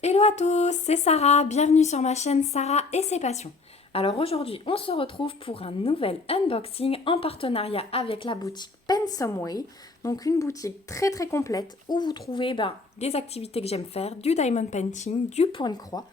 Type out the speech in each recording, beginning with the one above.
Hello à tous, c'est Sarah, bienvenue sur ma chaîne Sarah et ses passions. Alors aujourd'hui, on se retrouve pour un nouvel unboxing en partenariat avec la boutique Pensomeway. Donc une boutique très complète où vous trouvez des activités que j'aime faire, du diamond painting, du point de croix.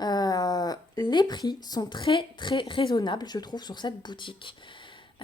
Les prix sont très raisonnables, je trouve, sur cette boutique.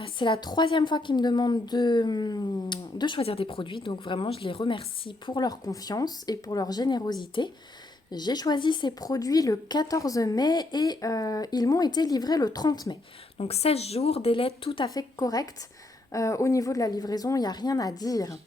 C'est la troisième fois qu'ils me demandent de choisir des produits, donc vraiment je les remercie pour leur confiance et pour leur générosité. J'ai choisi ces produits le 14 mai et ils m'ont été livrés le 30 mai. Donc 16 jours, délai tout à fait correct. Au niveau de la livraison, il n'y a rien à dire.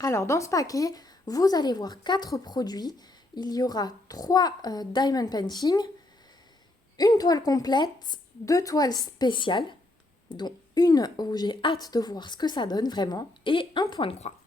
Alors dans ce paquet, vous allez voir 4 produits. Il y aura 3 diamond painting, une toile complète, 2 toiles spéciales, dont une où j'ai hâte de voir ce que ça donne vraiment, et un point de croix.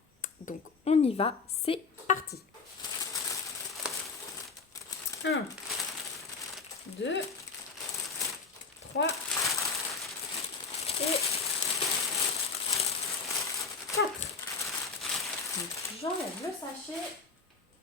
Donc on y va, c'est parti. 1, 2, 3 et 4. J'enlève le sachet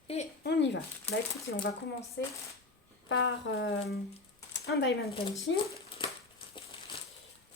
et on y va. Bah écoutez, on va commencer par un diamond painting.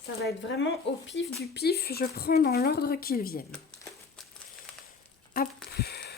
Ça va être vraiment au pif du pif. Je prends dans l'ordre qu'ils viennent. Hop.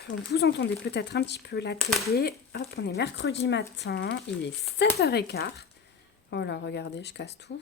Donc vous entendez peut-être un petit peu la télé. Hop, on est mercredi matin. Il est 7h15. Oh là, regardez, je casse tout.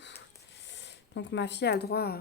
Donc ma fille a le droit à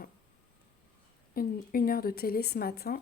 une heure de télé ce matin.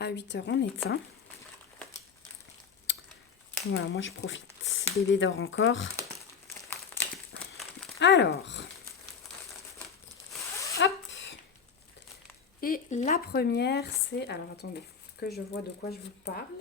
À 8h, on éteint. Voilà, moi je profite. Bébé dort encore. Alors, hop. Et la première, c'est... Alors attendez, que je vois de quoi je vous parle.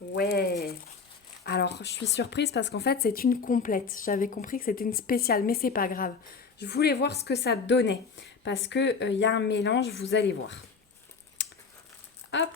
Ouais. Alors, je suis surprise parce qu'en fait, c'est une complète. J'avais compris que c'était une spéciale, mais c'est pas grave. Je voulais voir ce que ça donnait. Parce que y a un mélange, vous allez voir. Hop.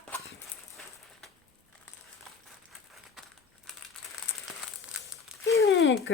Et donc,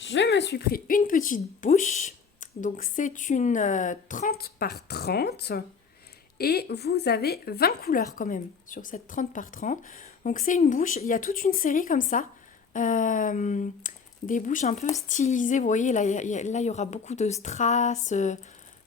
je me suis pris une petite bouche. Donc, c'est une 30 par 30. Et vous avez 20 couleurs quand même sur cette 30 par 30. Donc, c'est une bouche. Il y a toute une série comme ça. Des bouches un peu stylisées. Vous voyez, là, il y aura beaucoup de strass.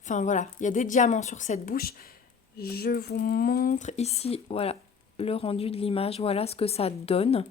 Enfin, voilà. Il y a des diamants sur cette bouche. Je vous montre ici, voilà, le rendu de l'image. Voilà ce que ça donne.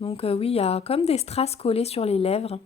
Donc, oui, il y a comme des strass collés sur les lèvres.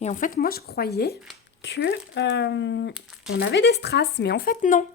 Et en fait, moi, je croyais que on avait des strass, mais en fait, non.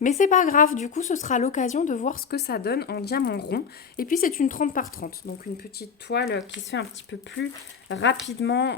Mais c'est pas grave, du coup, ce sera l'occasion de voir ce que ça donne en diamant rond. Et puis, c'est une 30 par 30, donc une petite toile qui se fait un petit peu plus rapidement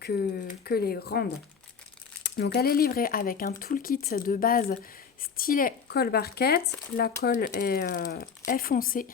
que les grandes. Donc, elle est livrée avec un toolkit de base stylet colle barquette. La colle est foncée,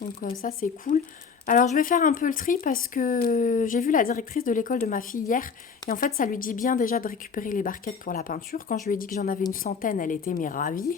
donc ça, c'est cool. Alors je vais faire un peu le tri parce que j'ai vu la directrice de l'école de ma fille hier et en fait ça lui dit bien déjà de récupérer les barquettes pour la peinture. Quand je lui ai dit que j'en avais une centaine, elle était mais ravie.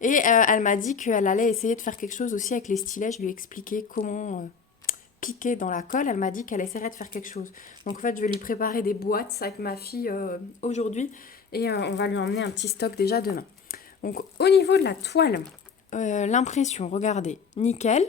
Et elle m'a dit qu'elle allait essayer de faire quelque chose aussi avec les stylets. Je lui ai expliqué comment piquer dans la colle. Elle m'a dit qu'elle essaierait de faire quelque chose. Donc en fait je vais lui préparer des boîtes avec ma fille aujourd'hui et on va lui emmener un petit stock déjà demain. Donc au niveau de la toile, l'impression, regardez, nickel.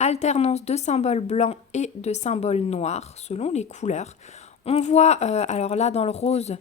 Alternance de symboles blancs et de symboles noirs selon les couleurs. On voit, alors là dans le rose,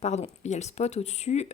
pardon, il y a le spot au-dessus,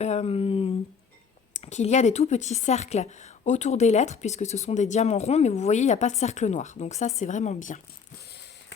qu'il y a des tout petits cercles autour des lettres puisque ce sont des diamants ronds, mais vous voyez, il n'y a pas de cercle noir. Donc ça, c'est vraiment bien.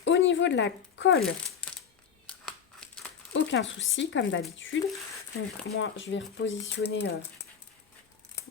Au niveau de la colle, aucun souci, comme d'habitude. Donc moi, je vais repositionner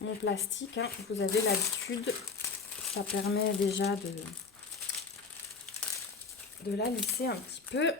mon plastique. Hein. Vous avez l'habitude. Ça permet déjà de la lisser un petit peu.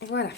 Voilà.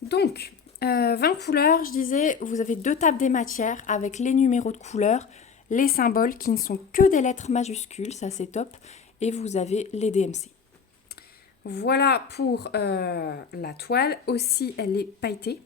Donc, 20 couleurs, je disais, vous avez 2 tables des matières avec les numéros de couleurs, les symboles qui ne sont que des lettres majuscules, ça c'est top, et vous avez les DMC. Voilà pour la toile. Aussi, elle est pailletée.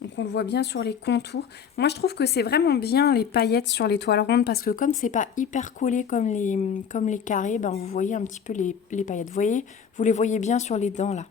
Donc on le voit bien sur les contours. Moi je trouve que c'est vraiment bien les paillettes sur les toiles rondes parce que comme c'est pas hyper collé comme les carrés, ben vous voyez un petit peu les paillettes. Vous voyez, vous les voyez bien sur les dents là.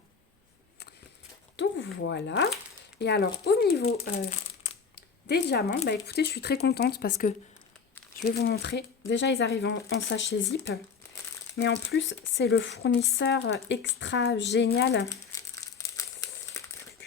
Donc voilà. Et alors, au niveau des diamants, bah écoutez, je suis très contente parce que je vais vous montrer. Déjà, ils arrivent en sachet zip. Mais en plus, c'est le fournisseur extra génial.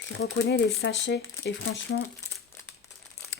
Je reconnais les sachets et franchement,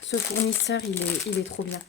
ce fournisseur, il est trop bien.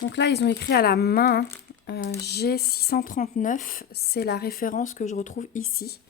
Donc là, ils ont écrit à la main G639. C'est la référence que je retrouve ici.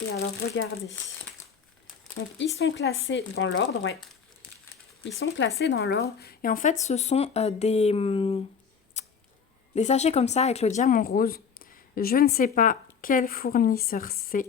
Et alors, regardez. Donc, ils sont classés dans l'ordre, ouais. Ils sont classés dans l'ordre. Et en fait, ce sont des sachets comme ça avec le diamant rose. Je ne sais pas quel fournisseur c'est.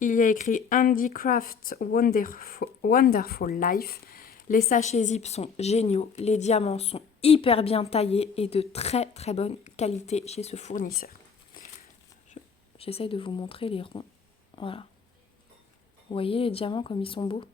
Il y a écrit Handicraft Wonderful Life. Les sachets zip sont géniaux. Les diamants sont hyper bien taillés et de très très bonne qualité chez ce fournisseur. J'essaye de vous montrer les ronds. Voilà. Vous voyez les diamants comme ils sont beaux?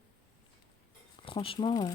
Franchement,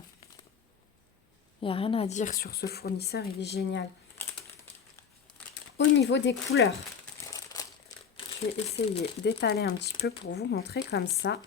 il n'y a rien à dire sur ce fournisseur. Il est génial. Au niveau des couleurs, je vais essayer d'étaler un petit peu pour vous montrer comme ça.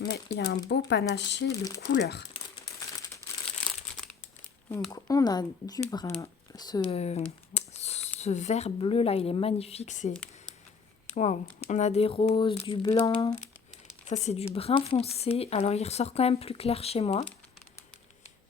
Mais il y a un beau panaché de couleurs. Donc on a du brun. Ce vert bleu là, il est magnifique. C'est waouh. On a des roses, du blanc. Ça c'est du brun foncé. Alors il ressort quand même plus clair chez moi.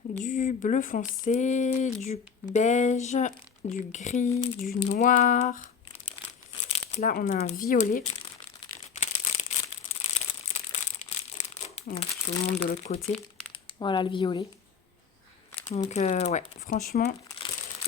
Du bleu foncé, du beige, du gris, du noir. Là on a un violet. Je vous montre de l'autre côté. Voilà le violet. Donc ouais, franchement,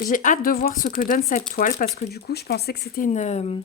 j'ai hâte de voir ce que donne cette toile parce que du coup, je pensais que c'était une...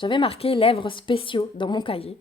J'avais marqué lèvres spéciaux dans mon cahier.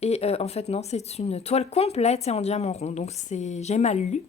Et en fait, non, c'est une toile complète et en diamant rond. Donc j'ai mal lu.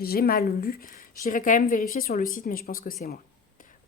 J'ai mal lu. J'irai quand même vérifier sur le site, mais je pense que c'est moi.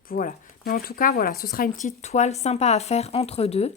Voilà. Mais en tout cas, voilà, ce sera une petite toile sympa à faire entre deux.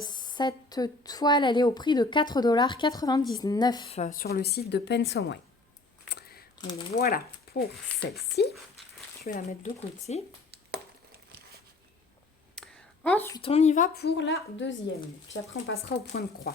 Cette toile, elle est au prix de 4,99 $ sur le site de Pensomeway. Donc voilà pour celle-ci. Je vais la mettre de côté. Ensuite, on y va pour la deuxième. Puis après, on passera au point de croix.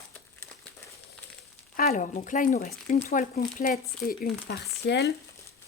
Alors, donc là, il nous reste une toile complète et une partielle.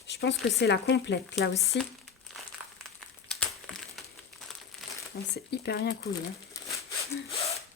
Je pense que c'est la complète, là aussi. C'est hyper bien coulé. Hein.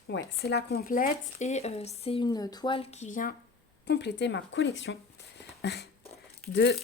Ouais, c'est la complète et c'est une toile qui vient compléter ma collection de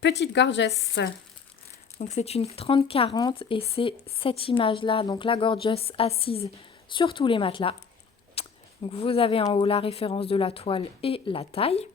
petites gorgeous. Donc c'est une 30-40 et c'est cette image-là, donc la gorgeous assise sur tous les matelas. Donc vous avez en haut la référence de la toile et la taille.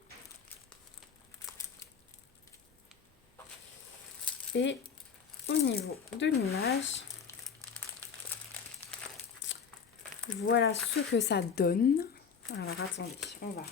Et au niveau de l'image, voilà ce que ça donne. Alors attendez, on va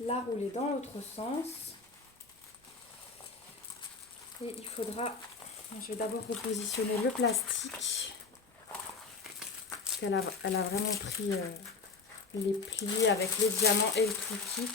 la rouler dans l'autre sens. Et il faudra, je vais d'abord repositionner le plastique. Parce qu'elle a vraiment pris les plis avec les diamants et le toolkit.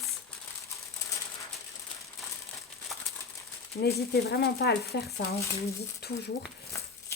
N'hésitez vraiment pas à le faire ça, hein, je vous le dis toujours.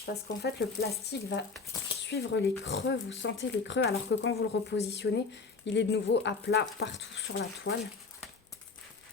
Parce qu'en fait le plastique va suivre les creux, vous sentez les creux. Alors que quand vous le repositionnez, il est de nouveau à plat partout sur la toile.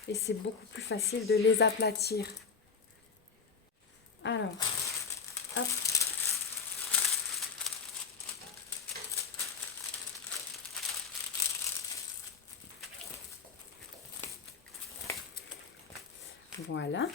Et c'est beaucoup plus facile de les aplatir. Alors, hop. Voilà.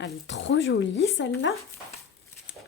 Elle est trop jolie celle-là.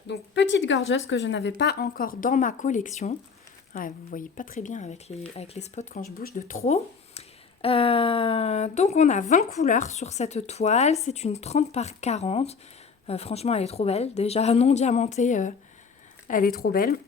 Donc petite gorgeuse que je n'avais pas encore dans ma collection. Ouais, vous voyez pas très bien avec les spots quand je bouge de trop. Donc on a 20 couleurs sur cette toile. C'est une 30 par 40. Franchement, elle est trop belle. Déjà non diamantée, elle est trop belle.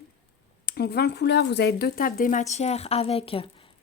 Donc 20 couleurs, vous avez 2 tables des matières avec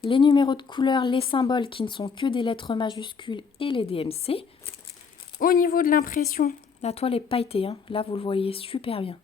les numéros de couleurs, les symboles qui ne sont que des lettres majuscules et les DMC. Au niveau de l'impression, la toile est pailletée. Hein. Là, vous le voyez super bien.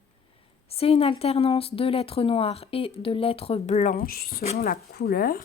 C'est une alternance de lettres noires et de lettres blanches selon la couleur.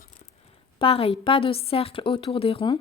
Pareil, pas de cercle autour des ronds.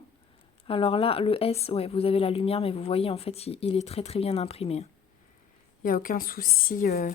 Alors là, le S, ouais, vous avez la lumière, mais vous voyez, en fait, il est très très bien imprimé. Il n'y a aucun souci, il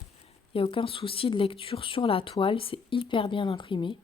y a aucun souci de lecture sur la toile. C'est hyper bien imprimé.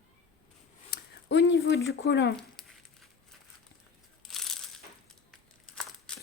Au niveau du collant,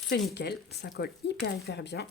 c'est nickel. Ça colle hyper bien.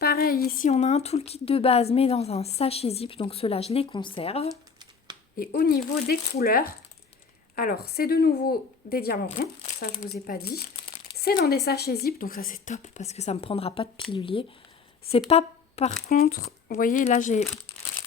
Pareil, ici, on a un toolkit de base, mais dans un sachet zip. Donc, ceux-là, je les conserve. Et au niveau des couleurs, alors, c'est de nouveau des diamants ronds. Ça, je ne vous ai pas dit. C'est dans des sachets zip. Donc, ça, c'est top parce que ça ne me prendra pas de pilulier. C'est pas, par contre, vous voyez, là, j'ai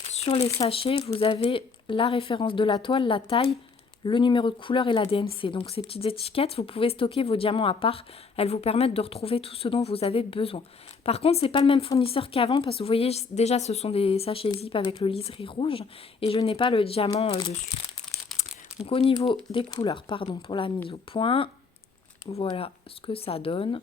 sur les sachets, vous avez la référence de la toile, la taille, le numéro de couleur et la DMC. Donc, ces petites étiquettes, vous pouvez stocker vos diamants à part. Elles vous permettent de retrouver tout ce dont vous avez besoin. Par contre, c'est pas le même fournisseur qu'avant parce que vous voyez, déjà, ce sont des sachets zip avec le liseré rouge et je n'ai pas le diamant dessus. Donc, au niveau des couleurs, pardon pour la mise au point, voilà ce que ça donne.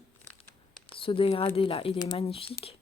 Ce dégradé-là, il est magnifique.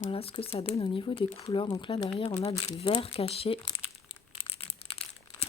Voilà ce que ça donne au niveau des couleurs. Donc là, derrière, on a du vert caché.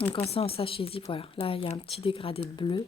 Donc quand c'est en sachet zip, voilà. Là, il y a un petit dégradé de bleu.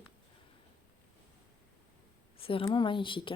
C'est vraiment magnifique.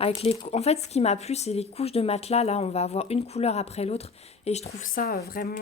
Avec les... En fait, ce qui m'a plu, c'est les couches de matelas. Là, on va avoir une couleur après l'autre. Et je trouve ça vraiment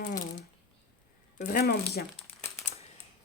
bien.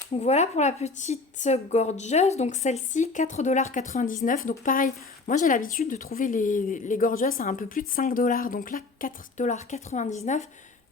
Donc voilà pour la petite gorgeuse. Donc celle-ci, 4,99 $. Donc pareil, moi j'ai l'habitude de trouver les gorgeous à un peu plus de 5 $. Donc là, 4,99 $,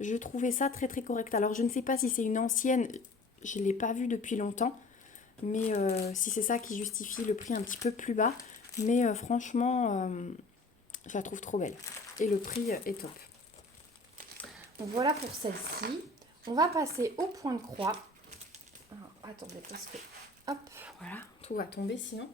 je trouvais ça très correct. Alors je ne sais pas si c'est une ancienne, je ne l'ai pas vue depuis longtemps. Mais si c'est ça qui justifie le prix un petit peu plus bas. Mais franchement, je la trouve trop belle. Et le prix est top. Donc voilà pour celle-ci. On va passer au point de croix. Alors, attendez, parce que... Hop, voilà, tout va tomber sinon.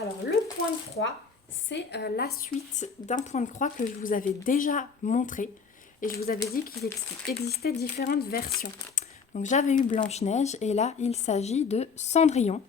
Alors, le point de croix, c'est la suite d'un point de croix que je vous avais déjà montré. Et je vous avais dit qu'il existait différentes versions. Donc, j'avais eu Blanche-Neige et là, il s'agit de Cendrillon.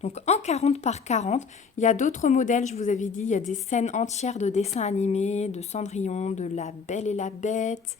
Donc, en 40 par 40, il y a d'autres modèles, je vous avais dit, il y a des scènes entières de dessins animés, de Cendrillon, de La Belle et la Bête,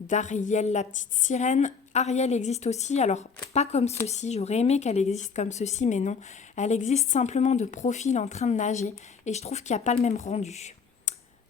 d'Ariel la petite sirène. Ariel existe aussi, alors pas comme ceci, j'aurais aimé qu'elle existe comme ceci, mais non. Elle existe simplement de profil en train de nager et je trouve qu'il n'y a pas le même rendu.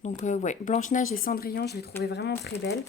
Donc ouais, Blanche-Neige et Cendrillon, je les trouvais vraiment très belles.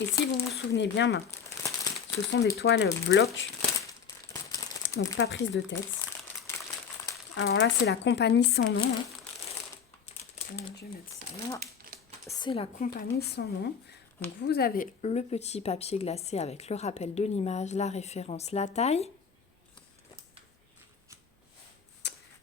Et si vous vous souvenez bien, ce sont des toiles blocs, donc pas prise de tête. Alors là, c'est la compagnie sans nom. Je vais mettre ça là. C'est la compagnie sans nom. Donc vous avez le petit papier glacé avec le rappel de l'image, la référence, la taille.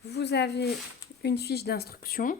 Vous avez une fiche d'instruction.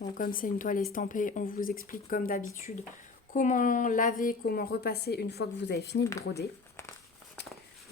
Donc comme c'est une toile estampée, on vous explique comme d'habitude comment laver, comment repasser une fois que vous avez fini de broder.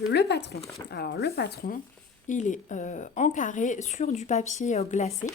Le patron. Alors le patron, il est en carré sur du papier glacé.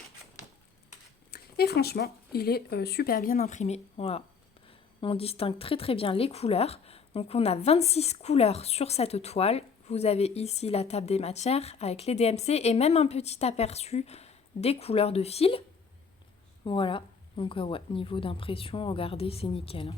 Et franchement, il est super bien imprimé. Voilà. On distingue très bien les couleurs. Donc on a 26 couleurs sur cette toile. Vous avez ici la table des matières avec les DMC et même un petit aperçu des couleurs de fil. Voilà. Donc ouais, niveau d'impression, regardez, c'est nickel.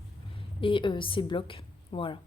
Et ces blocs, voilà.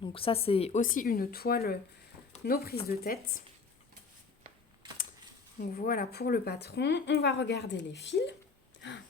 Donc ça c'est aussi une toile no prise de tête. Donc voilà pour le patron. On va regarder les fils.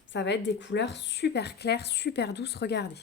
Ça va être des couleurs super claires, super douces, regardez.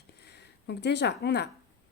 Donc déjà, on a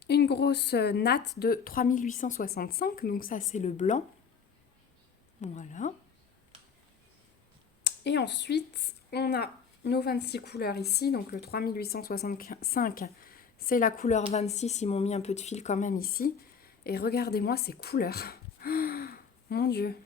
une grosse natte de 3865, donc ça c'est le blanc. Voilà. Et ensuite, on a nos 26 couleurs ici, donc le 3865, c'est la couleur 26, ils m'ont mis un peu de fil quand même ici. Et regardez-moi ces couleurs. Oh, mon Dieu.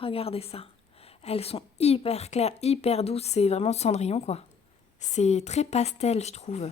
Regardez ça. Elles sont hyper claires, hyper douces, c'est vraiment Cendrillon quoi. C'est très pastel, je trouve.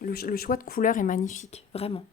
Le choix de couleur est magnifique, vraiment.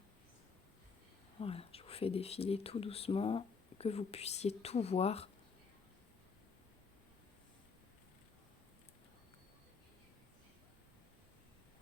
Voilà, je vous fais défiler tout doucement, que vous puissiez tout voir.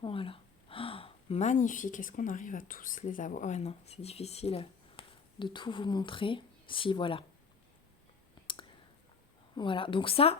Voilà. Oh, magnifique. Est-ce qu'on arrive à tous les avoir? Ouais, non, c'est difficile de tout vous montrer. Si, voilà. Voilà, donc ça,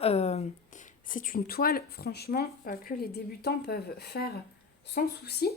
c'est une toile, franchement, que les débutants peuvent faire sans souci.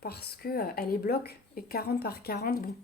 Parce qu'elle est bloc et 40 par 40, bon,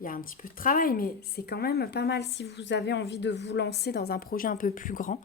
il y a un petit peu de travail, mais c'est quand même pas mal si vous avez envie de vous lancer dans un projet un peu plus grand.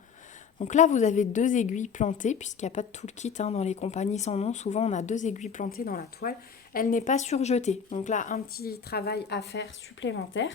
Donc là, vous avez 2 aiguilles plantées, puisqu'il n'y a pas de toolkit dans les compagnies sans nom. Souvent, on a 2 aiguilles plantées dans la toile. Elle n'est pas surjetée. Donc là, un petit travail à faire supplémentaire.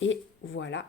Et voilà.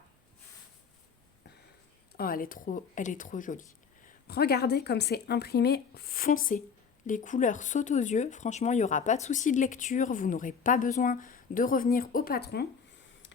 Oh, elle est trop jolie. Regardez comme c'est imprimé foncé. Les couleurs sautent aux yeux. Franchement, il n'y aura pas de souci de lecture. Vous n'aurez pas besoin de revenir au patron.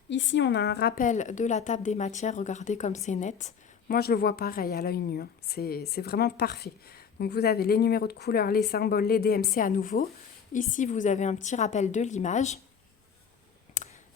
Ici, on a un rappel de la table des matières. Regardez comme c'est net. Moi, je le vois pareil à l'œil nu. C'est vraiment parfait. Donc, vous avez les numéros de couleurs, les symboles, les DMC à nouveau. Ici, vous avez un petit rappel de l'image.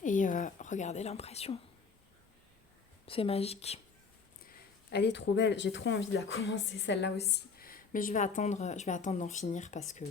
Et regardez l'impression. C'est magique. Elle est trop belle. J'ai trop envie de la commencer, celle-là aussi. Mais je vais attendre d'en finir parce que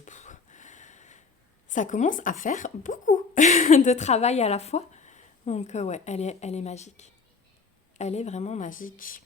ça commence à faire beaucoup de travail à la fois. Donc, ouais, elle est magique. Elle est vraiment magique.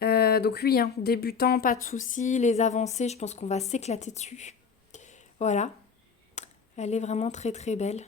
Donc oui, débutant, pas de soucis. Les avancées, je pense qu'on va s'éclater dessus. Voilà. Elle est vraiment très très belle.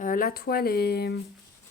La toile est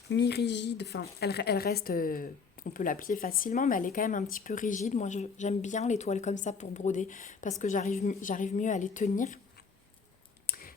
mi-rigide. Enfin, elle reste... on peut la plier facilement, mais elle est quand même un petit peu rigide. Moi, j'aime bien les toiles comme ça pour broder parce que j'arrive mieux à les tenir.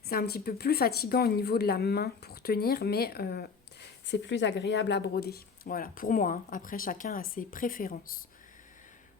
C'est un petit peu plus fatigant au niveau de la main pour tenir, mais c'est plus agréable à broder. Voilà, pour moi. Après, chacun a ses préférences.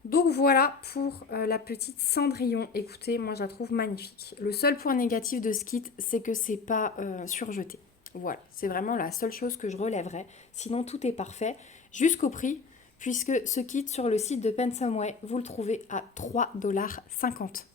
Donc voilà pour la petite Cendrillon. Écoutez, moi je la trouve magnifique. Le seul point négatif de ce kit, c'est que c'est pas surjeté. Voilà, c'est vraiment la seule chose que je relèverais. Sinon tout est parfait. Jusqu'au prix, puisque ce kit sur le site de Pensomeway, vous le trouvez à 3,50 $.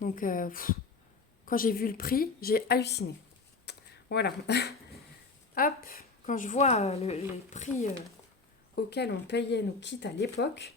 Donc quand j'ai vu le prix, j'ai halluciné. Voilà. Hop, quand je vois les prix auxquels on payait nos kits à l'époque...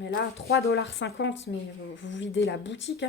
Mais là, 3,50 $, mais vous videz la boutique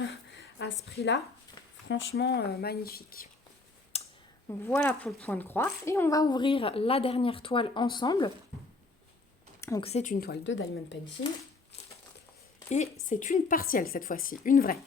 à ce prix-là. Franchement, magnifique. Donc voilà pour le point de croix. Et on va ouvrir la dernière toile ensemble. Donc c'est une toile de Diamond Pencil. Et c'est une partielle cette fois-ci, une vraie.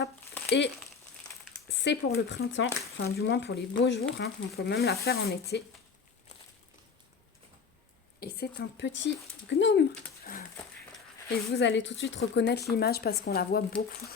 Hop. Et c'est pour le printemps, enfin du moins pour les beaux jours. On peut même la faire en été. Et c'est un petit gnome. Et vous allez tout de suite reconnaître l'image parce qu'on la voit beaucoup.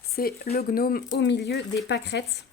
C'est le gnome au milieu des pâquerettes.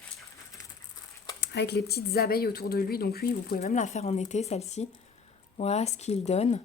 Avec les petites abeilles autour de lui. Donc oui, vous pouvez même la faire en été, celle-ci. Voilà ce qu'il donne.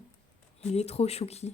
Il est trop chouki.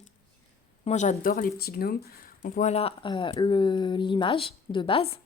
Moi, j'adore les petits gnomes. Donc voilà l'image de base.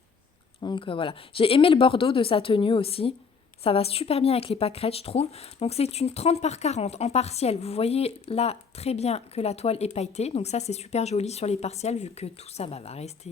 Donc voilà. J'ai aimé le bordeaux de sa tenue aussi. Ça va super bien avec les pâquerettes, je trouve. Donc, c'est une 30 par 40 en partiel. Vous voyez là très bien que la toile est pailletée. Donc, ça, c'est super joli sur les partiels vu que tout ça va rester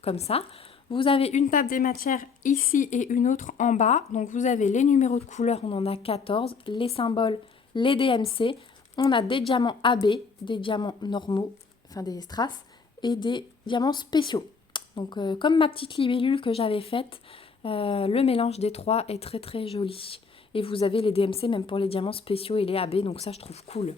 comme ça. Vous avez une table des matières ici et une autre en bas. Donc, vous avez les numéros de couleurs. On en a 14. Les symboles, les DMC. On a des diamants AB, des diamants normaux, enfin des strass, et des diamants spéciaux. Donc, comme ma petite libellule que j'avais faite, le mélange des trois est très très joli. Et vous avez les DMC même pour les diamants spéciaux et les AB, donc ça je trouve cool.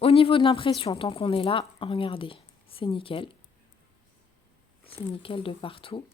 Au niveau de l'impression, tant qu'on est là, regardez, c'est nickel. C'est nickel de partout.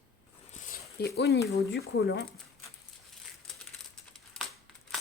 Et au niveau du collant,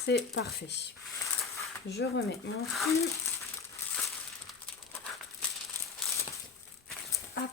c'est parfait. Je remets mon fil. Hop.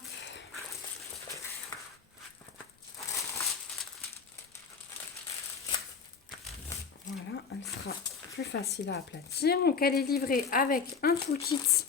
Voilà, elle sera plus facile à aplatir. Donc elle est livrée avec un toolkit.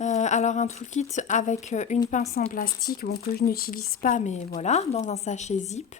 Alors un toolkit avec une pince en plastique que je n'utilise pas, mais voilà, dans un sachet zip.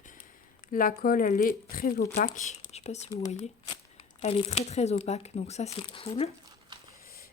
La colle, elle est très opaque. Je ne sais pas si vous voyez. Elle est très très opaque, donc ça c'est cool.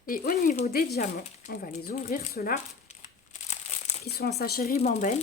Et au niveau des diamants, on va les ouvrir ceux-là. Ils sont en sachet ribambelle.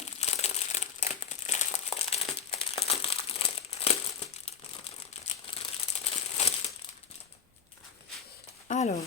Alors,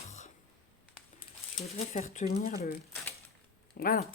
je voudrais faire tenir le... Voilà.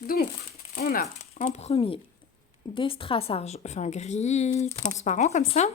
Donc, on a en premier des strass gris transparent comme ça.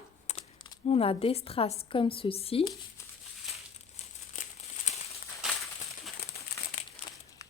On a des strass comme ceci.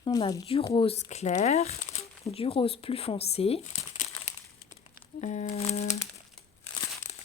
On a du rose clair. du rose plus foncé.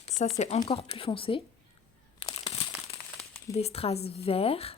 Ça, c'est encore plus foncé. Des strass verts.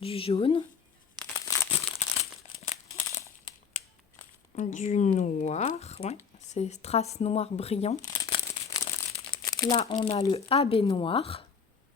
Du jaune. Du noir. Ouais, c'est strass noir brillant. Là, on a le AB noir.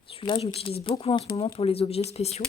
Celui-là, j'utilise beaucoup en ce moment pour les objets spéciaux.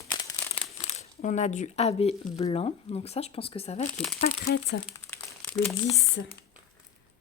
On a du AB blanc. Donc ça, je pense que ça va être les pâquerettes. Le 10.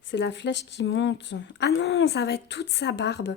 C'est la flèche qui monte. Ah non, ça va être toute sa barbe.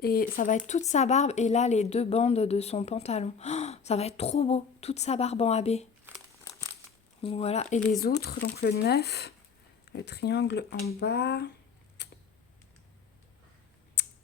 Et ça va être toute sa barbe. Et là, les 2 bandes de son pantalon. Oh, ça va être trop beau. Toute sa barbe en AB. Voilà. Et les autres, donc le 9. Le triangle en bas.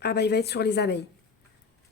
Ah bah, il va être sur les abeilles.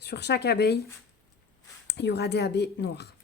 Sur chaque abeille, il y aura des AB noirs.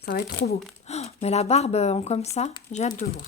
Ça va être trop beau. Oh, mais la barbe comme ça, j'ai hâte de voir.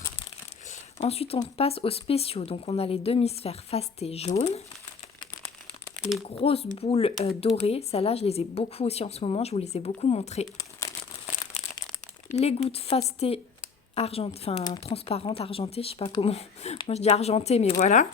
Ensuite, on passe aux spéciaux. Donc, on a les demi-sphères fasté jaunes. Les grosses boules dorées. Celles-là, je les ai beaucoup aussi en ce moment. Je vous les ai beaucoup montrées. Les gouttes fasté transparentes, argentées. Je sais pas comment. Moi, je dis argentées, mais voilà.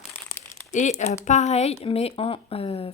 Et pareil, mais en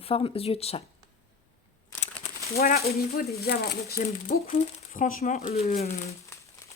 forme yeux de chat. Voilà au niveau des diamants. Donc, j'aime beaucoup, franchement,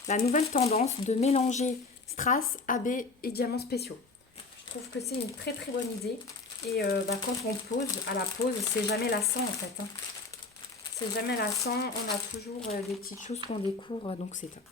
la nouvelle tendance de mélanger strass, AB et diamants spéciaux. Je trouve que c'est une très très bonne idée. Et quand on pose, à la pose, c'est jamais lassant en fait. Hein. C'est jamais lassant. On a toujours des petites choses qu'on découvre, donc c'est top.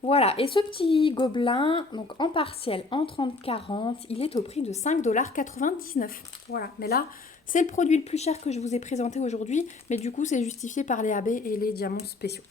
Voilà, et ce petit gobelin, donc en partiel, en 30-40, il est au prix de 5,99 $. Voilà, mais là, c'est le produit le plus cher que je vous ai présenté aujourd'hui, mais du coup, c'est justifié par les AB et les diamants spéciaux.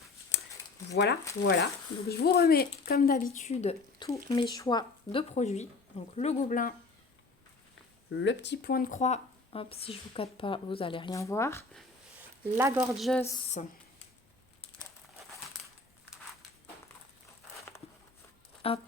Voilà, voilà. Donc, je vous remets, comme d'habitude, tous mes choix de produits. Donc, le gobelin, le petit point de croix. Hop, si je ne vous cadre pas, vous n'allez rien voir. La Gorgeous. Hop.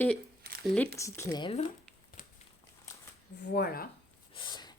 Et les petites lèvres. Voilà.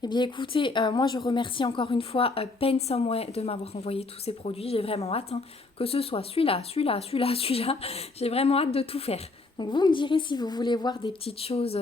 Eh bien, écoutez, moi, je remercie encore une fois Paint Somewhere de m'avoir envoyé tous ces produits. J'ai vraiment hâte, hein, que ce soit celui-là, celui-là, celui-là, celui-là. J'ai vraiment hâte de tout faire. Donc, vous me direz si vous voulez voir des petites choses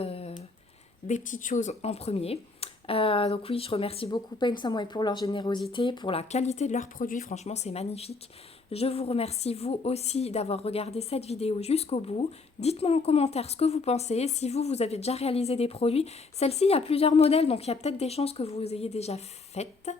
en premier. Donc oui, je remercie beaucoup Paint Somewhere pour leur générosité, pour la qualité de leurs produits. Franchement, c'est magnifique. Je vous remercie vous aussi d'avoir regardé cette vidéo jusqu'au bout. Dites-moi en commentaire ce que vous pensez. Si vous avez déjà réalisé des produits. Celle-ci, il y a plusieurs modèles, donc il y a peut-être des chances que vous ayez déjà faites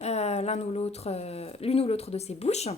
l'une ou l'autre de ces bouches.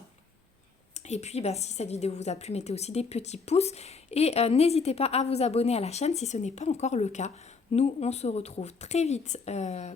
Et puis, si cette vidéo vous a plu, mettez aussi des petits pouces. Et n'hésitez pas à vous abonner à la chaîne si ce n'est pas encore le cas. Nous, on se retrouve très vite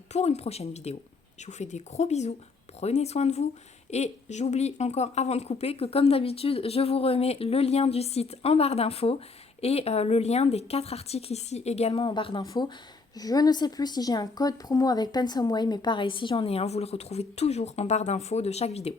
pour une prochaine vidéo. Je vous fais des gros bisous. Prenez soin de vous. Et j'oublie encore avant de couper que comme d'habitude, je vous remets le lien du site en barre d'infos et le lien des 4 articles ici également en barre d'infos. Je ne sais plus si j'ai un code promo avec Paint Somewhere, mais pareil, si j'en ai un, vous le retrouvez toujours en barre d'infos de chaque vidéo.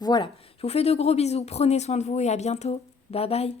Voilà, je vous fais de gros bisous, prenez soin de vous et à bientôt. Bye bye.